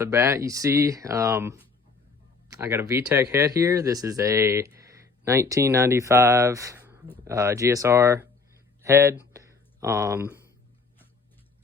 the bat, you see I got a VTEC head here. This is a 1995 GSR head.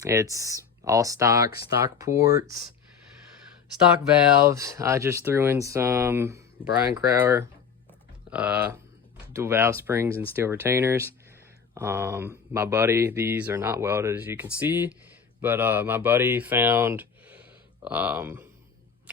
It's all stock ports, stock valves. I just threw in some Brian Crower dual valve springs and steel retainers. My buddy, these are not welded as you can see, but my buddy found I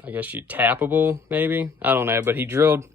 guess tappable, maybe, I don't know, but he drilled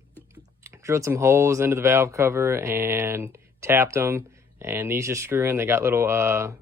some holes into the valve cover and tapped them, and these just screw in. They got little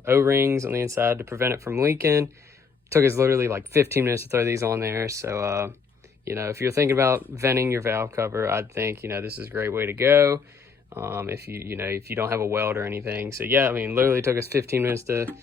O-rings on the inside to prevent it from leaking. Took us literally like 15 minutes to throw these on there. So you know, if you're thinking about venting your valve cover, I'd think, you know, this is a great way to go. If you don't have a weld or anything. So yeah, I mean, literally took us 15 minutes to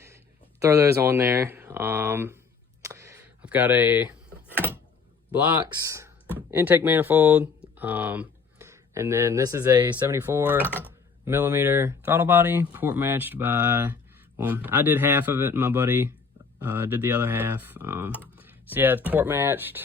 throw those on there. I've got a blocks intake manifold, and then this is a 74mm throttle body, port matched by, well, I did half of it and my buddy did the other half. So yeah, it's port matched,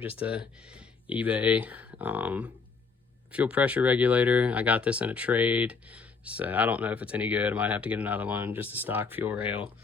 just a eBay fuel pressure regulator. I got this in a trade, so I don't know if it's any good. I might have to get another one, just a stock fuel rail.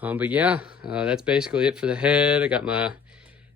But yeah, that's basically it for the head. I got my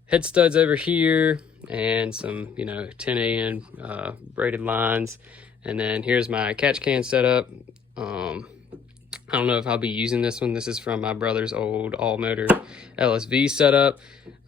head studs over here and some, you know, 10AN braided lines. And then here's my catch can setup. I don't know if I'll be using this one. This is from my brother's old all motor LSV setup.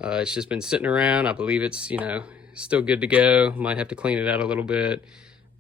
It's just been sitting around. I believe it's, you know, still good to go. Might have to clean it out a little bit,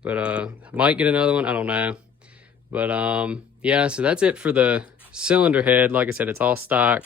but might get another one, I don't know. But yeah, so that's it for the cylinder head. Like I said, it's all stock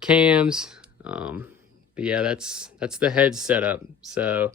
cams. But yeah, that's the head setup. So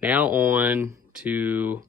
now on to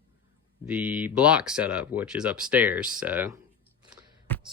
the block setup, which is upstairs. So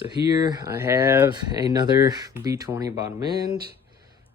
here I have another B20 bottom end.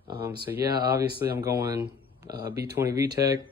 So yeah, obviously I'm going B20Vtec.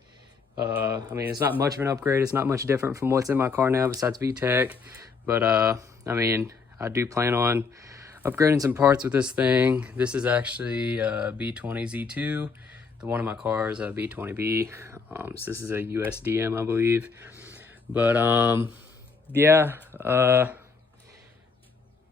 I mean, it's not much of an upgrade. It's not much different from what's in my car now besides VTEC. But I mean, I do plan on upgrading some parts with this thing. This is actually B20Z2. The one in my car is a B20B. So this is a USDM, I believe. But yeah,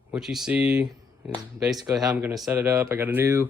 what you see is basically how I'm gonna set it up. I got a new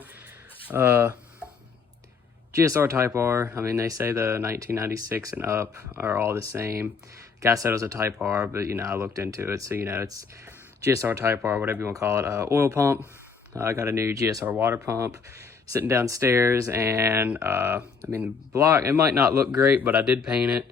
GSR Type R. I mean, they say the 1996 and up are all the same. Guy said it was a Type R, but you know, I looked into it, so you know, it's GSR Type R, whatever you want to call it. Oil pump. I got a new GSR water pump sitting downstairs, and I mean, block, it might not look great, but I did paint it.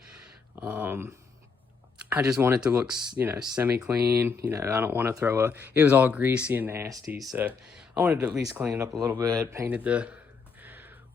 I just want it to look, you know, semi-clean. You know, I don't want to throw it was all greasy and nasty, so I wanted to at least clean it up a little bit. Painted the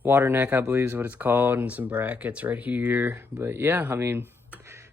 water neck, I believe is what it's called, and some brackets right here. But yeah, I mean,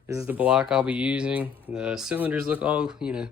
this is the block I'll be using. The cylinders look all, you know,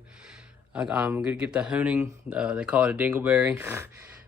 I'm gonna get the honing, they call it a dingleberry,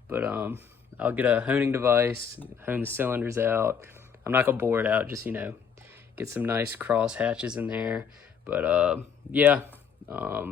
but I'll get a honing device, hone the cylinders out. I'm not gonna bore it out, just, you know, get some nice cross hatches in there. But yeah, I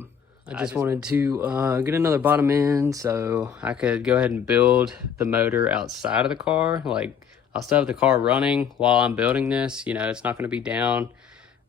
just wanted to get another bottom end so I could go ahead and build the motor outside of the car. Like, I'll still have the car running while I'm building this. You know, it's not going to be down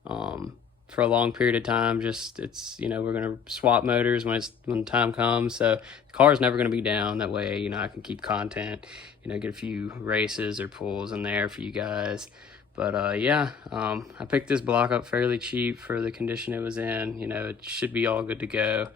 for a long period of time. Just, it's, you know, we're going to swap motors when the time comes. So the car is never going to be down. That way, you know, I can keep content, you know, get a few races or pulls in there for you guys. But yeah, I picked this block up fairly cheap for the condition it was in. You know, it should be all good to go.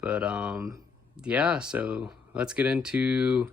But yeah, so let's get into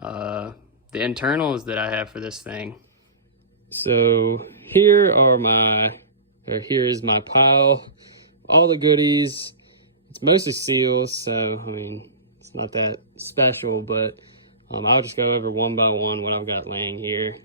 the internals that I have for this thing. So here is my pile, all the goodies. It's mostly seals, so I mean, it's not that special, but I'll just go over one by one what I've got laying here.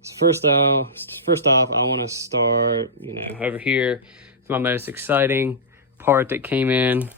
So first off, I want to start, you know, over here, my most exciting part that came in,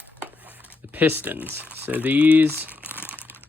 the pistons. So these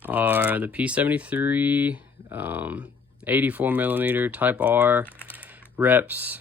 are the P73 84mm Type R reps.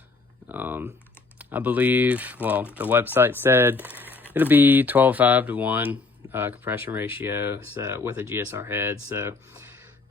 I believe, well, the website said it'll be 12.5 to 1. compression ratio, so with a GSR head. So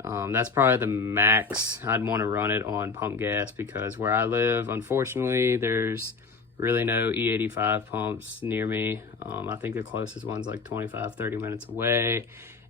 that's probably the max I'd want to run it on pump gas, because where I live, unfortunately, there's really no E85 pumps near me. I think the closest one's like 25-30 minutes away.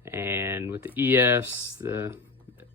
And with the EFs,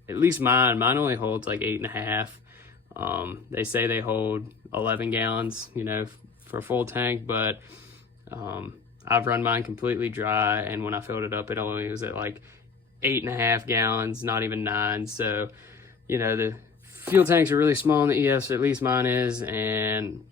at least mine only holds like 8.5. They say they hold 11 gallons, you know, for a full tank, but I've run mine completely dry, and when I filled it up, it only was at like 8.5 gallons, not even 9. So, you know, the fuel tanks are really small in the EFs, at least mine is, and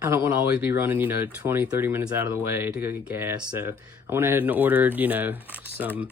I don't want to always be running, you know, 20-30 minutes out of the way to go get gas. So I went ahead and ordered, you know, some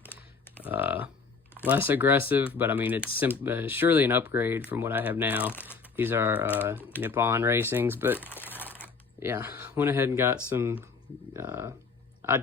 less aggressive, but I mean, it's surely an upgrade from what I have now. These are Nippon Racings, but yeah, went ahead and got some I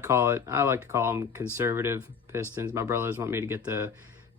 like to call them conservative pistons. My brothers want me to get the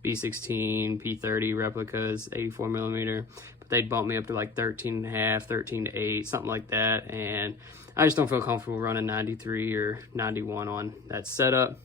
B16 P30 replicas, 84 millimeter, but they'd bump me up to like 13.5, 13 to 8, something like that. And I just don't feel comfortable running 93 or 91 on that setup.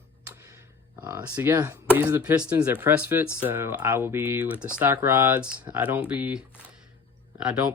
So yeah, these are the pistons. They're press fits, so I will be with the stock rods. I don't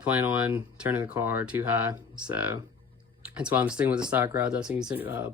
plan on turning the car too high, so that's why I'm sticking with the stock rods. I've seen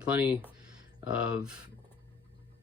plenty of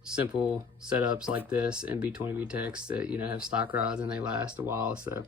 simple setups like this in B20Vtecs that, you know, have stock rods and they last a while. So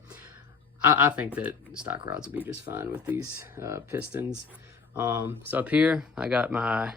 I think that stock rods will be just fine with these pistons. So up here, I got my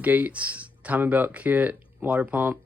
Gates timing belt kit water pump.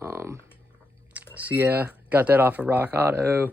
So yeah, got that off of Rock Auto.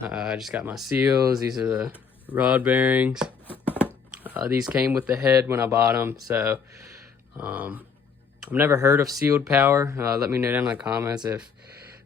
I just got my seals. These are the rod bearings. These came with the head when I bought them, so I've never heard of sealed power. Let me know down in the comments if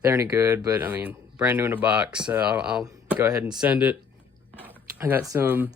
they're any good, but I mean, brand new in a box, so I'll go ahead and send it. I got some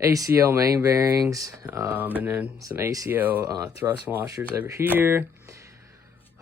ACL main bearings, and then some ACL thrust washers over here.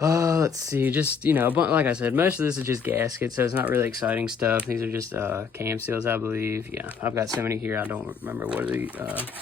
Let's see, just, you know, like I said, most of this is just gaskets, so it's not really exciting stuff. These are just cam seals, I believe. Yeah, I've got so many here, I don't remember what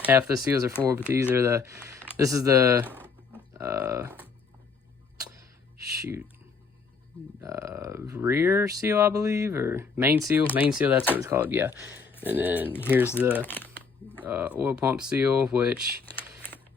half the seals are for, but these are this is the rear seal, I believe, or main seal, that's what it's called, yeah. And then here's the oil pump seal, which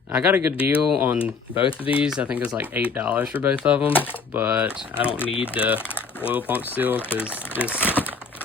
I got a good deal on both of these. I think it was like $8 for both of them, but I don't need the oil pump seal because this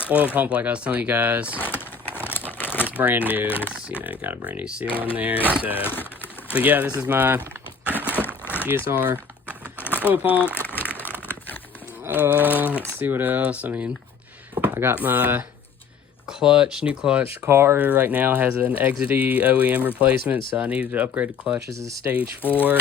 oil pump, like I was telling you guys, it's brand new. It's, you know, got a brand new seal in there. So, but yeah, this is my GSR oil pump. Let's see what else. I mean, I got my new clutch. Car right now has an Exidy OEM replacement, so I needed to upgrade the clutch. This is a stage 4.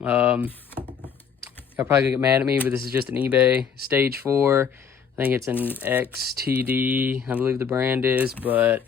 Y'all probably get mad at me, but this is just an eBay stage 4. I think it's an XTD, I believe the brand is, but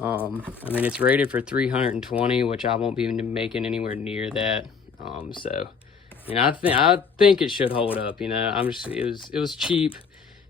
I mean, it's rated for 320, which I won't be making anywhere near that. So, you know, I think it should hold up. You know, it was cheap.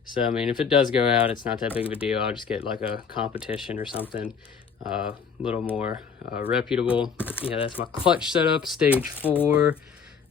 So, I mean, if it does go out, it's not that big of a deal. I'll just get like a competition or something a little more reputable. But yeah, that's my clutch setup, stage 4.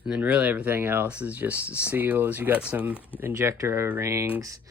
And then really everything else is just seals. You got some injector O-rings,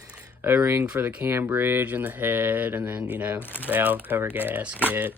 O-ring for the cam bridge and the head, and then, you know, valve cover gasket.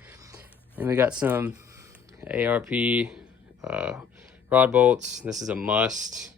And we got some ARP rod bolts. This is a must.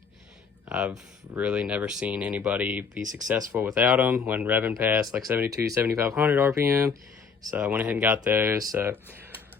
I've really never seen anybody be successful without them when revving past like 7,500 RPM. So I went ahead and got those. So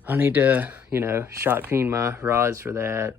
I'll need to, you know, shot peen my rods for that.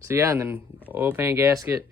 So yeah, and then oil pan gasket.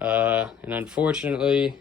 And unfortunately,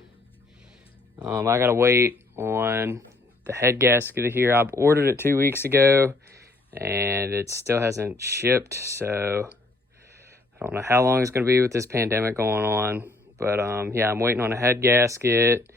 I gotta wait on the head gasket here. I've ordered it 2 weeks ago and it still hasn't shipped. So I don't know how long it's going to be with this pandemic going on, but yeah, I'm waiting on a head gasket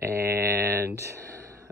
and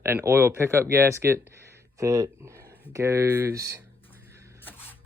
an oil pickup gasket that goes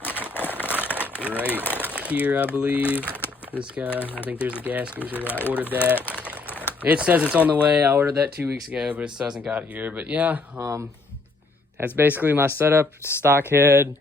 right here, I believe. This guy, I think there's a gasket here. I ordered that. It says it's on the way. I ordered that 2 weeks ago, but it still hasn't got here. But yeah, that's basically my setup. Stock head,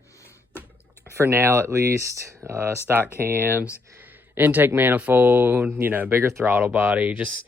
for now at least. Stock cams, intake manifold, bigger throttle body, just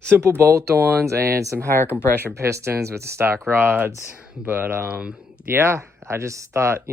simple bolt-ons and some higher compression pistons with the stock rods. But yeah, I just thought,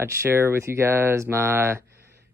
I'd share with you guys my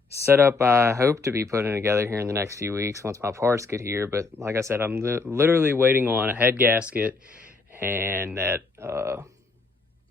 setup I hope to be putting together here in the next few weeks once my parts get here. But like I said, I'm literally waiting on a head gasket and that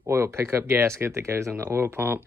oil pickup gasket that goes on the oil pump.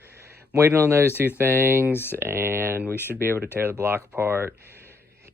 I'm waiting on those two things, and we should be able to tear the block apart,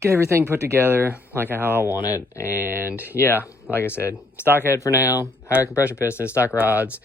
get everything put together like how I want it. And yeah, like I said, stock head for now, higher compression pistons, stock rods,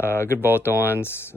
good bolt-ons.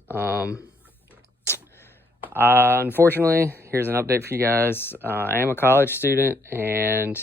Unfortunately, here's an update for you guys. I am a college student, and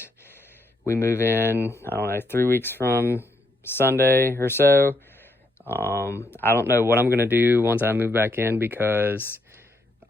we move in, I don't know, 3 weeks from Sunday or so. I don't know what I'm going to do once I move back in, because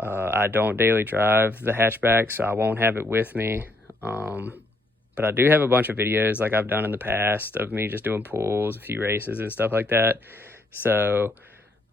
I don't daily drive the hatchback, so I won't have it with me. But I do have a bunch of videos like I've done in the past of me just doing pulls, a few races and stuff like that. So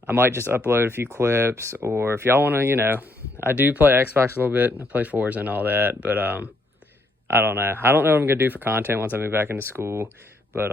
I might just upload a few clips, or if y'all want to, I do play Xbox a little bit. I play Forza and all that, but I don't know. I don't know what I'm going to do for content once I move back into school. But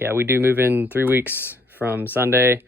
yeah, we do move in 3 weeks from Sunday,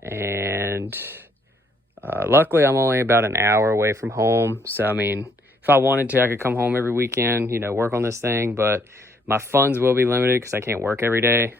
and luckily I'm only about an hour away from home. So, I mean, if I wanted to, I could come home every weekend, work on this thing, but my funds will be limited because I can't work every day.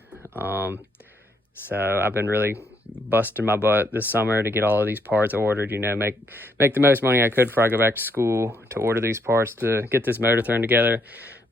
So I've been really busting my butt this summer to get all of these parts ordered, make the most money I could before I go back to school to order these parts to get this motor thrown together.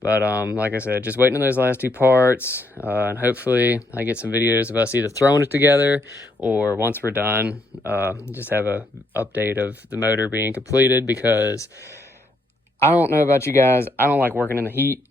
But like I said, just waiting on those last two parts, and hopefully I get some videos of us either throwing it together, or once we're done, just have a update of the motor being completed, because I don't know about you guys, I don't like working in the heat.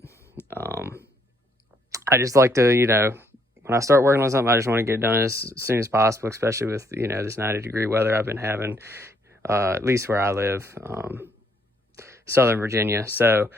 I just like to, when I start working on something, I just want to get it done as soon as possible, especially with, this 90-degree weather I've been having, at least where I live, Southern Virginia. So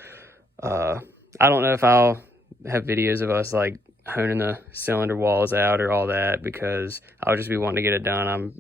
I don't know if I'll have videos of us like honing the cylinder walls out or all that, because I'll just be wanting to get it done. I'm,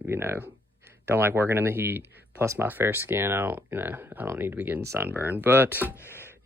don't like working in the heat. Plus my fair skin, I don't need to be getting sunburned. But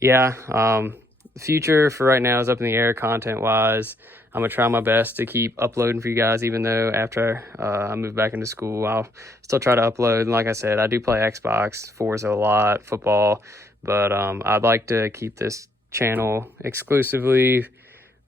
yeah, the future for right now is up in the air content wise. I'm going to try my best to keep uploading for you guys, even though after I move back into school, I'll still try to upload. And like I said, I do play Xbox, Forza a lot, football, but I'd like to keep this channel exclusively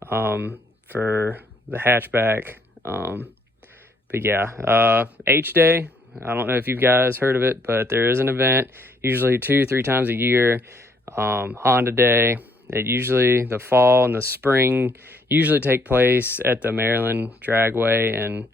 for the hatchback. But yeah, H-Day, I don't know if you guys heard of it, but there is an event, usually 2-3 times a year, Honda Day. It usually, the fall and the spring, usually take place at the Maryland Dragway and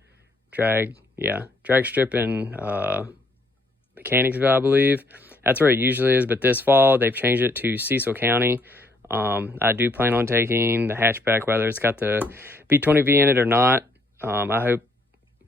drag strip in Mechanicsville, I believe. That's where it usually is, but this fall they've changed it to Cecil County. I do plan on taking the hatchback, whether it's got the B20V in it or not.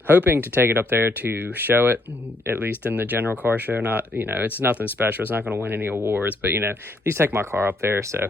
Hoping to take it up there to show it, at least in the general car show. Not, it's nothing special. It's not going to win any awards, but, at least take my car up there. So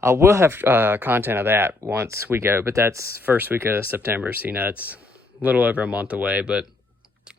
I will have content of that once we go, but that's first week of September. So, it's a little over a month away. But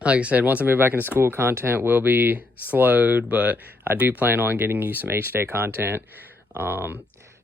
like I said, once I move back into school, content will be slowed, but I do plan on getting you some H-Day content.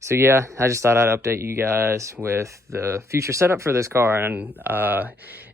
So yeah, I just thought I'd update you guys with the future setup for this car, and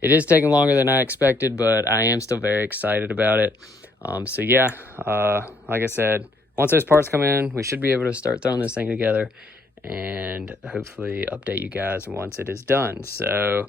it is taking longer than I expected, but I am still very excited about it. So yeah, like I said, once those parts come in, we should be able to start throwing this thing together and hopefully update you guys once it is done. So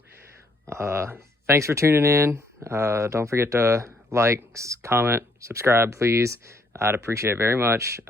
thanks for tuning in. Don't forget to like, comment, subscribe, please. I'd appreciate it very much.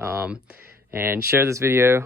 And share this video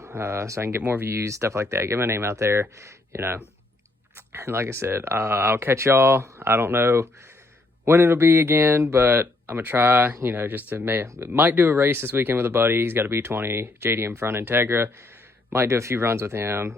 so I can get more views, stuff like that. Get my name out there, And like I said, I'll catch y'all. I don't know when it'll be again, but I'm going to try, just to might do a race this weekend with a buddy. He's got a B20 JDM front Integra. Might do a few runs with him,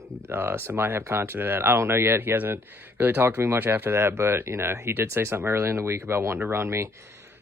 so might have content of that. I don't know yet. He hasn't really talked to me much after that, but, he did say something early in the week about wanting to run me.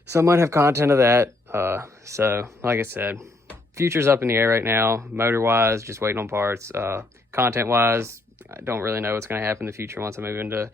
So I might have content of that. So, like I said, future's up in the air right now. Motor-wise, just waiting on parts. Content-wise, I don't really know what's going to happen in the future once I move into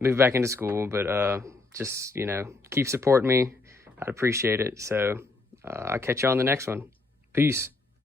move back into school, but just, you know, keep supporting me. I'd appreciate it. So I'll catch you on the next one. Peace.